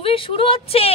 Movie শুরু হচ্ছে।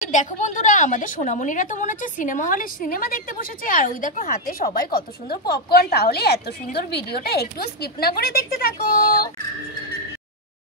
দেখো বন্ধুরা, আমাদের সোনামণিরা তো মনে হচ্ছে সিনেমা হলে সিনেমা দেখতে বসেছে। আর ওই দেখো হাতে সবাই কত সুন্দর পপকর্ন। তাহলে এত সুন্দর ভিডিওটা একটু স্কিপ না করে দেখতে থাকো।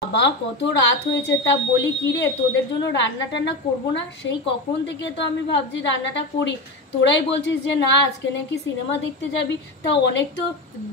বাবা কত রাত হয়েছে, তা বলি কি রে, তোদের জন্য রান্না টান্না করবো না? সেই কখন থেকে তো আমি ভাবছি রান্নাটা করি, তোরাই বলছিস যে না আজকে নাকি সিনেমা দেখতে যাবি। তা অনেক তো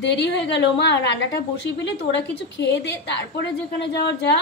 দেরি হয়ে গেল মা, রান্নাটা বসিয়ে ফেলি, তোরা কিছু খেয়ে দে, তারপরে যেখানে যাওয়ার যা।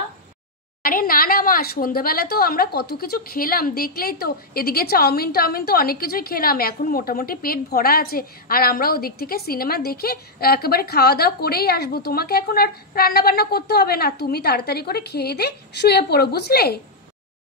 আরে না না মা, সন্ধ্যাবেলা তো আমরা কত কিছু খেলাম, দেখলেই তো। এদিকে চাউমিন টাউমিন তো অনেক কিছুই খেলাম, এখন মোটামুটি পেট ভরা আছে। আর আমরা ওদিক থেকে সিনেমা দেখে একেবারে খাওয়া দাওয়া করেই আসবো। তোমাকে এখন আর রান্না বান্না করতে হবে না, তুমি তাড়াতাড়ি করে খেয়ে দে শুয়ে পড়ো, বুঝলে?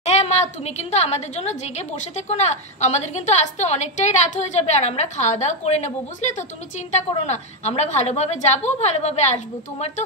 হ্যাঁ মা, তুমি কিন্তু আমাদের জন্য জেগে বসে থেকো না, আমাদের কিন্তু আসতে অনেকটাই রাত হয়ে যাবে। আর আমরা খাওয়া দাওয়া করে নেবো, বুঝলে তো? তুমি চিন্তা করো না, আমরা ভালোভাবে যাবো, ভালোভাবে আসবো। তোমার তো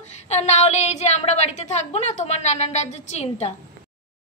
না হলে এই যে আমরা বাড়িতে থাকবো না, তোমার নানান রাজ্যের চিন্তা।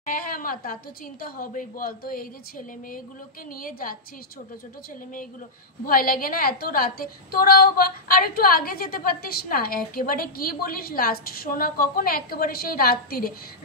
হ্যাঁ হ্যাঁ মা, তা তো চিন্তা হবেই। বলতো এই যে ছেলে মেয়েগুলোকে নিয়ে যাচ্ছিস, ছোট ছোট ছেলে মেয়েগুলো, ভয় লাগে না এত রাতে? তোরাও বা আর একটু আগে যেতে পারতিস না? একেবারে কি বলিস, লাস্ট শোনা কখন? একেবারে সেই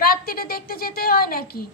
রাত্রিরে দেখতে যেতে হয় নাকি?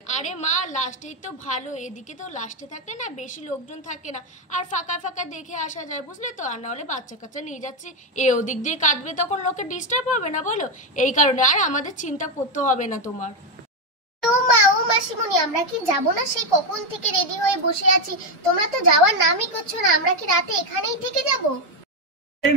আরে মা, লাস্টেই তো ভালো, এদিকে তো লাস্টে থাকলে না বেশি লোকজন থাকে না, আর ফাঁকা ফাঁকা দেখে আসা যায়, বুঝলে তো? আর নাহলে বাচ্চা কাচ্চা নিয়ে যাচ্ছি, এ ওদিক দিয়ে কাটবে, তখন লোকে ডিস্টার্ব হবে না বলো? এই কারণে আর আমাদের চিন্তা করতে হবে না তোমার। তো মা, ও মাসিমণি, আমরা কি যাব না? সেই কখন থেকে রেডি হয়ে বসে আছি, তোমরা তো যাওয়ার নামই করছো না। আমরা কি রাতে এখানেই থেকে যাব?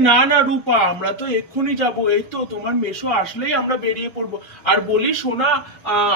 না না রূপা, আমরা তো এক্ষুনি যাব। এই তো তোমার মেশো আসলেই আমরা বেরিয়ে পড়বো। আর বলি সোনা,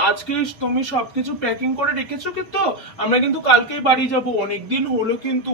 আজকে তুমি সবকিছু প্যাকিং করে রেখেছো কিন্তু? আমরা কিন্তু কালকেই বাড়ি যাব, অনেকদিন হলো কিন্তু।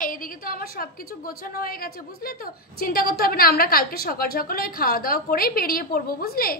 এইদিকে তো আমার সবকিছু গোছানো হয়ে গেছে, বুঝলে তো? চিন্তা করতে হবে না, আমরা কালকে সকাল সকাল ওই খাওয়া দাওয়া করেই বেরিয়ে পড়বো, বুঝলে?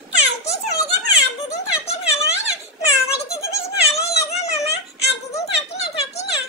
কালকে চলে যাব, আর দুদিন থাকলে ভালো হয় না? মামা বাড়িতে তো বেশ ভালোই লাগলো মামা, আর দুদিন থাকি না?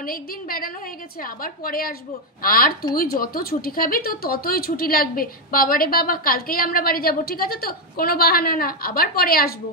অনেকদিন বেড়ানো হয়ে গেছে, আবার পরে আসবো। আর তুই যত ছুটি খাবি তো ততই ছুটি লাগবে। বাবারে বাবা, কালকেই আমরা বাড়ি যাব, ঠিক আছে তো? কোনো বাহানা না, আবার পরে আসবো।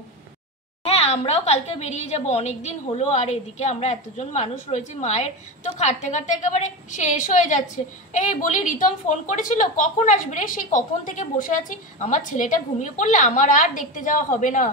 হ্যাঁ, আমরাও কালকে বেরিয়ে যাব, অনেকদিন হলো। আর এদিকে আমরা এতজন মানুষ রয়েছি, মায়ের তো খাটতে খাটতে একেবারে শেষ হয়ে যাচ্ছে। এই বলি, রিতম ফোন করেছিল, কখন আসবে রে? সেই কখন থেকে বসে আছি, আমার ছেলেটা ঘুমিয়ে পড়লে আমার আর দেখতে যাওয়া হবে না।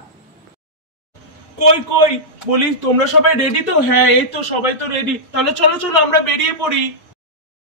কই কই, বলি তোমরা সবাই রেডি তো? হ্যাঁ এই তো সবাই তো রেডি, তাহলে চলো চলো আমরা বেরিয়ে পড়ি।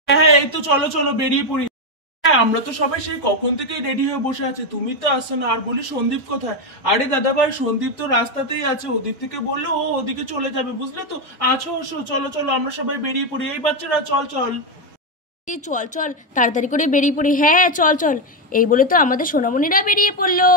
হ্যাঁ হ্যাঁ, এই তো চলো চলো বেরিয়ে পড়ি। হ্যাঁ, আমরা তো সবাই সেই কখন থেকেই রেডি হয়ে বসে আছি, তুমি তো আসছো না। আর বলি সন্দীপ কোথায়? আরে দাদা ভাই, সন্দীপ তো রাস্তাতেই আছে, ওদিক থেকে বললো ও ওদিকে চলে যাবে, বুঝলে তো? আছো চলো চলো আমরা সবাই বেরিয়ে পড়ি। এই বাচ্চারা চল চল। চল চল, তাড়াতাড়ি করে বেরিয়ে পড়ি। হ্যাঁ চল চল, এই বলে তো আমাদের সোনামণিরা বেরিয়ে পড়লো।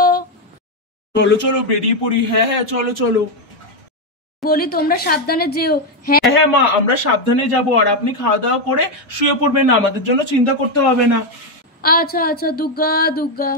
চলো চলো বেরিয়ে পড়ি। হ্যাঁ হ্যাঁ চলো চলো। বলি তোমরা সাবধানে যেও। হ্যাঁ হ্যাঁ হ্যাঁ মা, আমরা সাবধানে যাবো। আর আপনি খাওয়া দাওয়া করে শুয়ে পড়বেন, আমাদের জন্য চিন্তা করতে হবে না। আচ্ছা আচ্ছা, দুর্গা দুর্গা।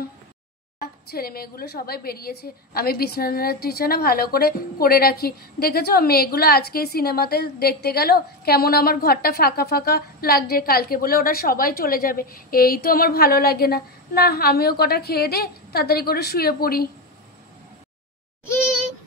ছেলে মেয়েগুলো সবাই বেরিয়েছে, আমি বিছানা টিছানা ভালো করে করে রাখি। দেখেছো, মেয়েগুলো আজকে সিনেমাতে দেখতে গেল, কেমন আমার ঘরটা ফাঁকা ফাঁকা লাগছে। কালকে বলে ওরা সবাই চলে যাবে, এই তো আমার ভালো লাগে না। না, আমিও কটা খেয়ে দে, তাড়াতাড়ি করে শুয়ে পড়ি।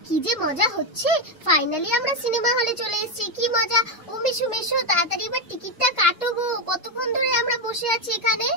কি যে মজা হচ্ছে, ফাইনালি আমরা সিনেমা হলে চলে এসেছি, কি মজা। ও মিশু মিশু, তাড়াতাড়ি এবার টিকিটটা কাটো গো, কতক্ষণ ধরে আমরা বসে আছি এখানে।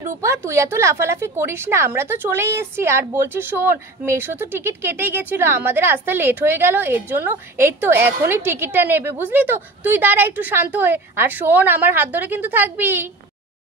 রূপা, তুই এত লাফালাফি করিস না, আমরা তো চলেই এসেছি। আর বলছি শোন, মেশো তো টিকিট কেটেই গেছিল, আমাদের আসতে লেট হয়ে গেল, এর জন্য এই তো এখনই টিকিটটা নেবে, বুঝলি তো? তুই দাঁড়া একটু শান্ত হয়ে, আর শোন আমার হাত ধরে কিন্তু থাকবি।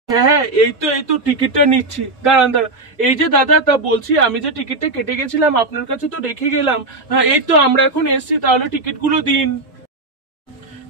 হ্যাঁ হ্যাঁ, এই তো টিকিটটা নিচ্ছি, দাঁড়ান দাঁড়ান। এই যে দাদা, তা বলছি আমি যে টিকিটটা কেটে গেছিলাম আপনার কাছে তো রেখে গেলাম। হ্যাঁ এই তো আমরা এখন এসেছি, তাহলে টিকিটগুলো দিন।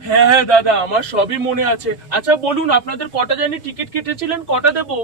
হ্যাঁ হ্যাঁ দাদা, আমার সবই মনে আছে। আচ্ছা বলুন, আপনাদের কটা জানি টিকিট কেটেছিলেন, কটা দেবো?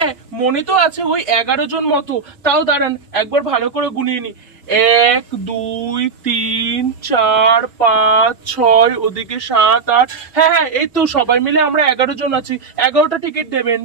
হ্যাঁ মনে তো আছে, ওই 11 জন মতো। তাও দাঁড়ান একবার ভালো করে গুনিয়ে নি। 1 2 3 4 5 6, ওদিকে 7 8। হ্যাঁ হ্যাঁ, এই তো সবাই মিলে আমরা 11 জন আছি। 11টা টিকিট দেবেন।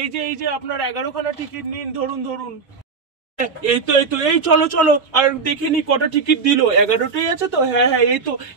এই যে আপনার 11খানা টিকিট নিন, ধরুন ধরুন। এই চলো চলো, আর দেখিনি কটা টিকিট দিল। 11টাই আছে তো? হ্যাঁ হ্যাঁ,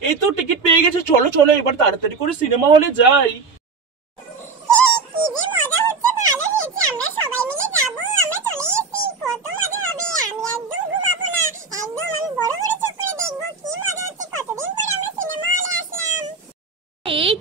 এই তো টিকিট পেয়ে গেছে। চলো চলো, এবার তাড়াতাড়ি করে সিনেমা হলে যাই।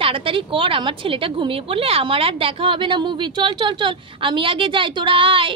তাড়াতাড়ি কর, আমার ছেলেটা ঘুমিয়ে পড়লে আমার আর দেখা হবে না মুভি। চল চল চল, আমি আগে যাই, তোরা আয়।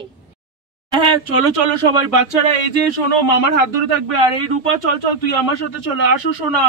হ্যাঁ চলো চলো সবাই, বাচ্চারা এই যে শোনো, মামার হাত ধরে থাকবে। আর এই রূপা, চল চল তুই আমার সাথে চলে আসো সোনা।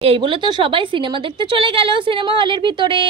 এই বলে তো সবাই সিনেমা দেখতে চলে গেল সিনেমা হলের ভিতরে।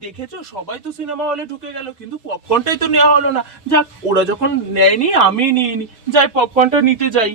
দেখেছো, সবাই তো সিনেমা হলে ঢুকে গেল, কিন্তু পপকর্নটাই তো নেওয়া হলো না। যাক, ওরা যখন নেয়নি আমি নিয়ে নি, যাই পপকর্নটা নিতে যাই।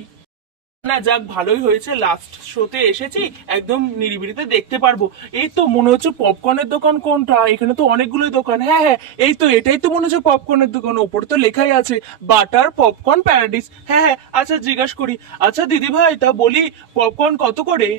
না যাক, ভালোই হয়েছে, লাস্ট শোতে এসেছি, একদম নিরিবিলিতে দেখতে পারবো। এই তো মনে হচ্ছে পপকর্নের দোকান কোনটা, এখানে তো অনেকগুলোই দোকান। হ্যাঁ হ্যাঁ, এই তো এটাই তো মনে হচ্ছে পপকর্নের দোকান, ওপরে তো লেখাই আছে বাটার পপকর্ন প্যারাডাইস। হ্যাঁ হ্যাঁ, আচ্ছা জিজ্ঞাসা করি। আচ্ছা দিদি ভাই, তা বলি পপকর্ন কত করে?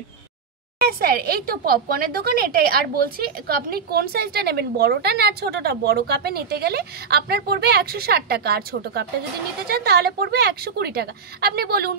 হ্যাঁ স্যার, এই তো পপকর্নের দোকান এটাই। আর বলছি আপনি কোন সাইজটা নেবেন, বড়টা না ছোটটা? বড় কাপে নিতে গেলে আপনার পড়বে 160 টাকা, আর ছোট কাপটা যদি নিতে চান তাহলে পড়বে 120 টাকা। আপনি বলুন।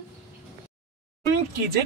কি যে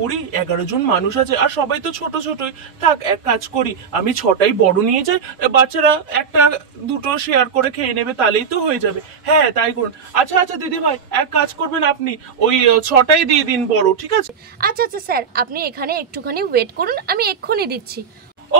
করি 11 জন মানুষ আছে, আর সবাই তো ছোট ছোটই। থাক, এক কাজ করি, আমি 6টাই বড় নিয়ে যাই, বাচ্চারা একটা দুটো শেয়ার করে খেয়ে নেবে, তাহলেই তো হয়ে যাবে। হ্যাঁ তাই করুন। আচ্ছা আচ্ছা দিদি ভাই, এক কাজ করবেন আপনি, ওই 6টাই দিয়ে দিন বড়, ঠিক আছে? আচ্ছা আচ্ছা স্যার, আপনি এখানে একটুখানি ওয়েট করুন, আমি এক্ষুনি দিচ্ছি।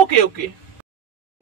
ওকে ওকে।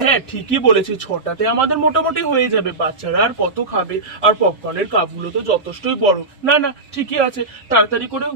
হ্যাঁ ঠিকই বলেছি, 6টাতে আমাদের মোটামুটি হয়ে যাবে, বাচ্চারা আর কত খাবে, আর পপকর্নের কাপগুলো তো যথেষ্টই বড়। না না ঠিকই আছে, তাড়াতাড়ি করে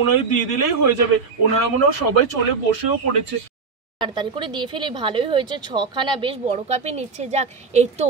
ওনাই দিয়ে দিলেই হয়ে যাবে। ওনারা মনে হয় সবাই চলে বসেও পড়েছে। তাড়াতাড়ি করে দিয়ে ফেলি, ভালোই হয়েছে, 6খানা বেশ বড় কাপে নিচ্ছে। যাক, এই তো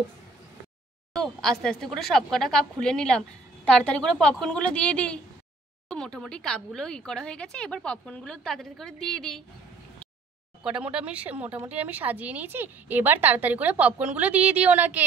আস্তে আস্তে করে সব কটা কাপ খুলে নিলাম, তাড়াতাড়ি করে পপকর্নগুলো দিয়ে দিই। মোটামুটি কাপগুলো করা হয়ে গেছে, এবার পপকর্নগুলো তাড়াতাড়ি করে দিয়ে দিই। কটা মোটামুটি আমি সাজিয়ে নিয়েছি, এবার তাড়াতাড়ি করে পপকর্নগুলো দিয়ে দিই ওনাকে।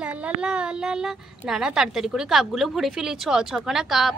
লা লা লা লা লা, না না তাড়াতাড়ি করে কাপগুলো ভরে ফেলি, 6খানা কাপ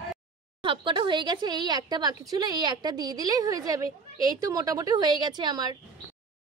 সবকটা হয়ে গেছে। এই একটা বাকি ছিল, এই একটা দিয়ে দিলেই হয়ে যাবে। এই তো মোটামুটি হয়ে গেছে আমার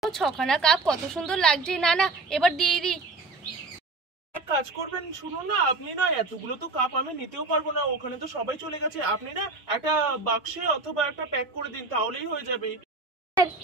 6খানা কাপ, কত সুন্দর লাগছে। না না এবার দিয়ে দিই। এক কাজ করবেন, শুনুন না, আপনি না এতগুলো তো কাপ আমি নিতেও পারবো না, ওখানে তো সবাই চলে গেছে। আপনি না একটা বাক্সে অথবা একটা প্যাক করে দিন, তাহলেই হয়ে যাবে।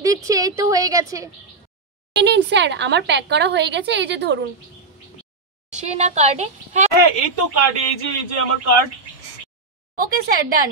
দিচ্ছি, এই তো হয়ে গেছে। নিন স্যার, আমার প্যাক করা হয়ে গেছে, এই যে ধরুন। সে না কার্ডে? হ্যাঁ এই তো কার্ড, এই যে আমার কার্ড। ওকে স্যার, ডান।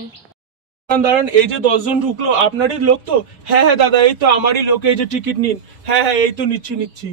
দাঁড়ান, এই যে 10 জন ঢুকলো, আপনারই লোক তো? হ্যাঁ হ্যাঁ দাদা, এই তো আমারই লোক, এই যে টিকিট নিন। হ্যাঁ হ্যাঁ, এই তো নিচ্ছি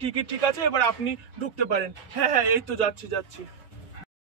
টিকিট, ঠিক আছে, এবার আপনি ঢুকতে পারেন। হ্যাঁ হ্যাঁ, এই তো যাচ্ছি।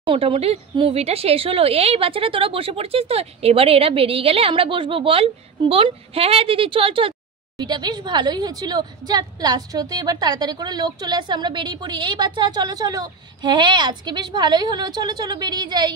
মোটামুটি মুভিটা শেষ হলো। এই বাচ্চারা তোরা বসে পড়ছিস তো, এবারে এরা বেরিয়ে গেলে আমরা বসবো, বল বোন? হ্যাঁ হ্যাঁ দিদি, চল চল। মুভিটা বেশ ভালোই হয়েছিল। যাক, লাস্ট শোতে এবার তাড়াতাড়ি করে লোক চলে আসে, আমরা বেরিয়ে পড়ি। এই বাচ্চা চলো চলো। হ্যাঁ হ্যাঁ, আজকে বেশ ভালোই হলো, চলো চলো বেরিয়ে যাই।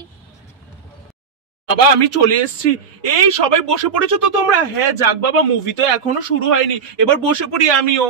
বাবা আমি চলে এসেছি। এই সবাই বসে পড়েছো তো তোমরা? হ্যাঁ যাক বাবা, মুভি তো এখনো শুরু হয়নি, এবার বসে পড়ি আমিও।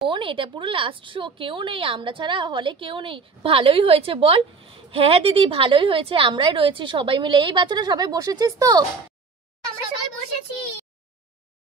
বোন, এটা পুরো লাস্ট শো, কেউ নেই, আমরা ছাড়া হলে কেউ নেই। ভালোই হয়েছে বল? হ্যাঁ দিদি, ভালোই হয়েছে, আমরাই রয়েছি সবাই মিলে। এই বাচ্চারা সবাই বসেছিস তো? আমরা সবাই বসেছি।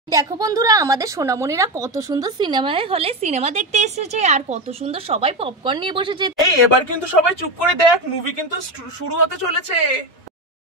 দেখো বন্ধুরা, আমাদের সোনামণিরা কত সুন্দর সিনেমায় হলে সিনেমা দেখতে এসেছে, আর কত সুন্দর সবাই পপকর্ন নিয়ে বসেছে। এই এবার কিন্তু সবাই চুপ করে দেখ, মুভি কিন্তু শুরু হতে চলেছে।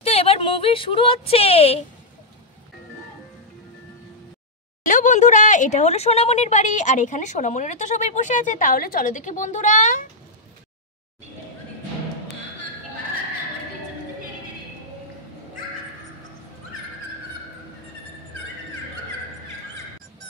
তো এবার মুভি শুরু হচ্ছে। হ্যালো বন্ধুরা, এটা হলো সোনামণির বাড়ি, আর এখানে সোনামণিরা তো সবাই বসে আছে। তাহলে চলো দেখি বন্ধুরা।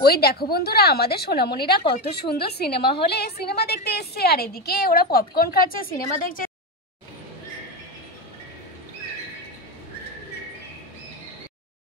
ওই দেখো বন্ধুরা, আমাদের সোনামণিরা কত সুন্দর সিনেমা হলে সিনেমা দেখতে এসছে, আর এদিকে ওরা পপকর্ন খাচ্ছে, সিনেমা দেখছে।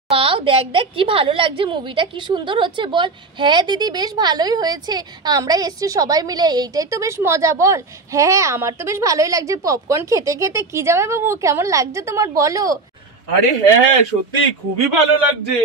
ওয়াও, দেখ দেখ কি ভালো লাগছে, মুভিটা কি সুন্দর হচ্ছে বল? হ্যাঁ দিদি, বেশ ভালোই হয়েছে, আমরা এসছি সবাই মিলে, এইটাই তো বেশ মজা বল? হ্যাঁ হ্যাঁ, আমার তো বেশ ভালোই লাগছে পপকর্ন খেতে খেতে। কি যাবে বাবু, কেমন লাগছে তোমার বলো? আরে হ্যাঁ হ্যাঁ, সত্যি খুবই ভালো লাগছে।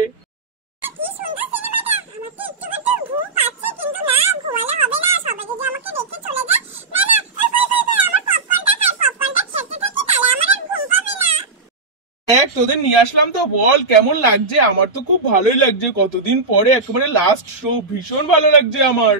দেখ তোদের নিয়ে আসলাম তো, বল কেমন লাগছে? আমার তো খুব ভালোই লাগছে, কতদিন পরে একেবারে লাস্ট শো, ভীষণ ভালো লাগছে আমার।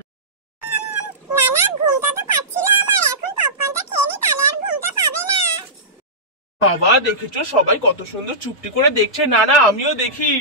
বাবা দেখেছো সবাই কত সুন্দর চুপটি করে দেখছে। না না আমিও দেখি।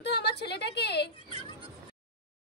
তো আমার ছেলেটাকে,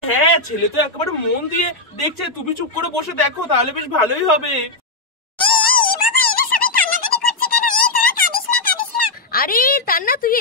হ্যাঁ ছেলে তো একেবারে মন দিয়ে দেখছে, তুমি চুপ করে বসে দেখো, তাহলে বেশ ভালোই হবে।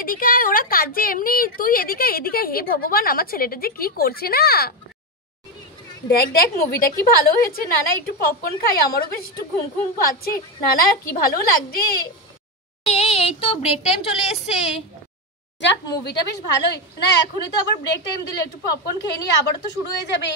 এদিকে আয়, ওরা কাজে এমনি, তুই এদিকে এদিকে। হে ভগবান, আমার ছেলেটা যে কি করছে না। দেখ দেখ মুভিটা কি ভালো হয়েছে। নানা একটু পপকর্ন খাই, আমারও বেশ একটু ঘুম ঘুম পাচ্ছে। নানা কি ভালো লাগছে। এই তো ব্রেক টাইম চলে এসছে। যাক মুভিটা বেশ ভালোই না। এখনই তো আবার ব্রেক টাইম দিলে, একটু পপকর্ন খেয়ে নিয়ে আবারও তো শুরু হয়ে যাবে।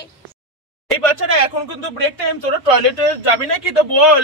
এই বাচ্চারা এখন কিন্তু ব্রেক টাইম, তোরা টয়লেটে যাবি নাকি তো বল।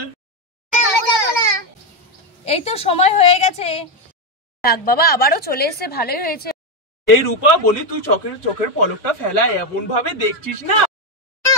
এই তো সময় হয়ে গেছে। থাক বাবা, আবারও চলে এসছে, ভালোই হয়েছে। এই রূপা বলি, তুই চোখের পলকটা ফেলা এমন ভাবে দেখছিস না।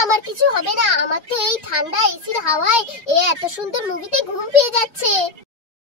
আমার কিছু হবে না, আমার তো এই ঠান্ডা এসির হাওয়ায় এত সুন্দর মুভিতে ঘুম পেয়ে যাচ্ছে।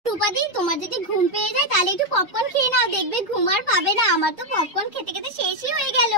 রূপাদি, তোমার যদি ঘুম পেয়ে যায় তাহলে একটু পপকর্ন খেয়ে নাও, দেখবে ঘুম আর পাবে না। আমার তো পপকর্ন খেতে খেতে শেষই হয়ে গেল।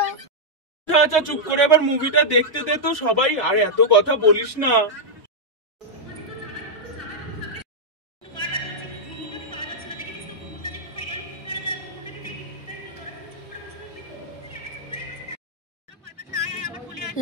আচ্ছা চুপ করে আবার মুভিটা দেখতে দে তো সবাই, আর এত কথা বলিস না।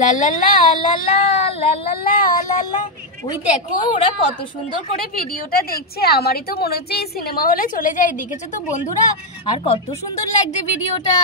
লা লা লা লা লা লা লা লা লা লা। ওই দেখো ওরা কত সুন্দর করে ভিডিওটা দেখছে। আমারই তো মনে হচ্ছে এই সিনেমা হলে চলে যাই। দেখেছো তো বন্ধুরা, আর কত সুন্দর লাগছে ভিডিওটা।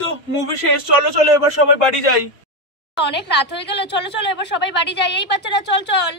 তো মুভি শেষ, চলো চলো এবার সবাই বাড়ি যাই। অনেক রাত হয়ে গেল, চলো চলো এবার সবাই বাড়ি যাই। এই বাচ্চারা চল চল,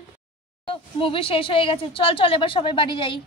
মুভি শেষ হয়ে গেছে, চল চল এবার সবাই বাড়ি যাই।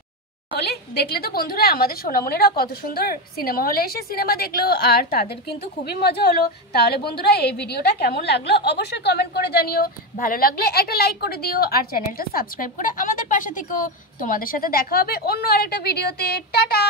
তাহলে দেখলে তো বন্ধুরা, আমাদের সোনামণিরা কত সুন্দর সিনেমা হলে এসে সিনেমা দেখলো, আর তাদের কিন্তু খুবই মজা হলো। তাহলে বন্ধুরা, এই ভিডিওটা কেমন লাগলো অবশ্যই কমেন্ট করে জানিও। ভালো লাগলে একটা লাইক করে দিও, আর চ্যানেলটা সাবস্ক্রাইব করে আমাদের পাশে থেকো। তোমাদের সাথে দেখা হবে অন্য আরেকটা ভিডিওতে। টাটা।